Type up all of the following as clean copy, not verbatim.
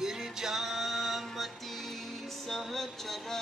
गिरिजामती सहचरा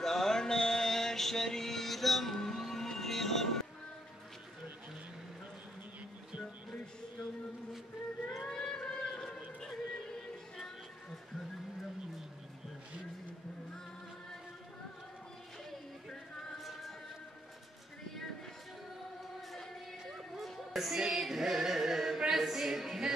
प्राण शरीरं विहम् प्रसिद्ध प्रसिद्ध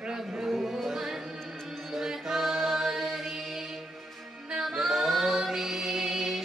प्रभु मनमतारे नमामि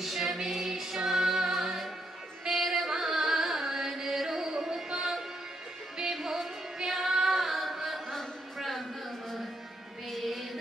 शमीशान निर्वाण रूपं विभुं व्यापकं ब्रह्म वेद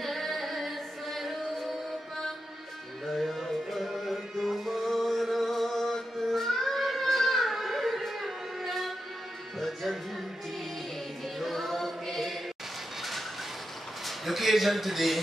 स्वरूपं The occasion today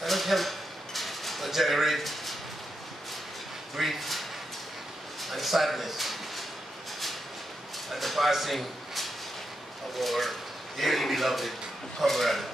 cannot help but generate grief and sadness at the passing of our dearly beloved comrade,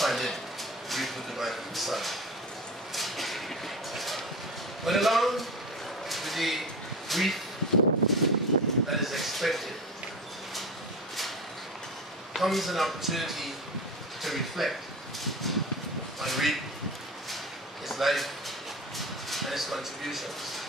Pandit Reepu Daman, Persaud. But along with the grief that is expected comes an opportunity to reflect on Reepu, his life and his contributions.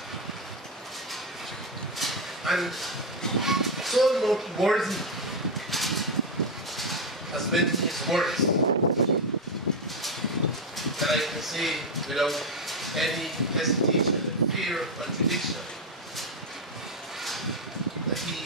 And so noteworthy has been his works that I can say without any hesitation and fear of contradiction that he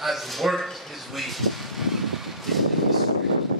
has worked his way into the history of the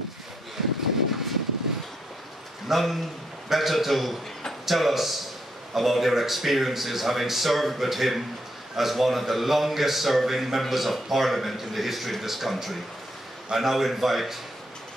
None better to tell us about their experiences having served with him as one of the longest serving members of Parliament in the history of this country. I now invite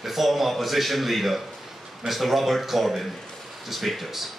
the former opposition leader, Mr. Robert Corbyn, to speak to us.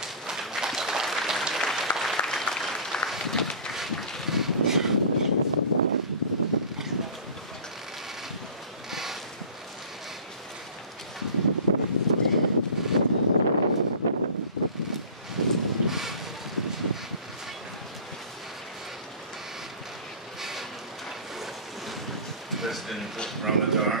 President Ramadan,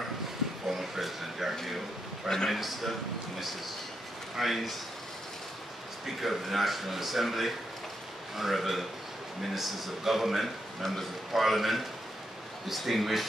former President Yakio, Prime Minister, Mrs. Hines, Speaker of the National Assembly, Honorable Ministers of Government, Members of Parliament, distinguished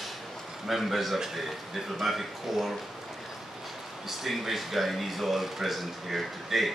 members of the Diplomatic Corps, distinguished Guyanese all present here today.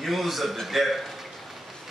News of the death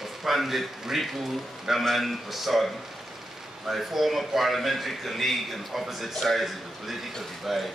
of Pandit Reepu Daman Persaud, my former parliamentary colleague on opposite sides of the political divide,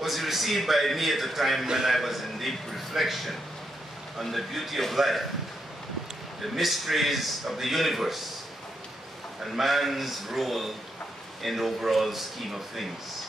was received by me at a time when I was in deep reflection on the beauty of life, the mysteries of the universe, and man's role in the overall scheme of things.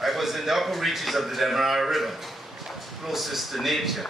I was in the upper reaches of the Demerara River, closest to nature,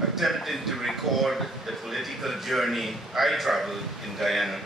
attempting to record the political journey I traveled in Guyana,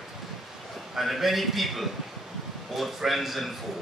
and the many people, both friends and foe,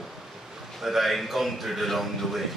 that I encountered along the way.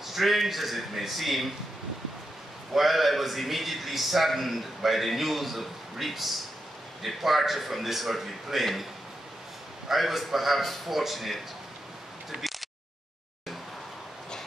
Strange as it may seem, while I was immediately saddened by the news of Reepu's departure from this earthly plane, I was perhaps fortunate to be to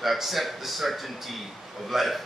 accept the certainty of life.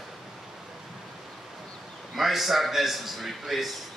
My sadness was replaced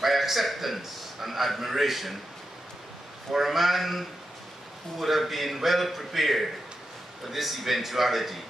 by acceptance and admiration for a man who would have been well prepared for this eventuality,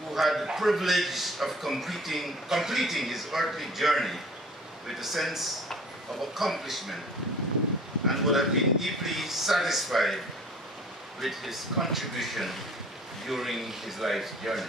who had the privilege of completing his earthly journey with a sense of accomplishment, and would have been deeply satisfied with his contribution during his life's journey.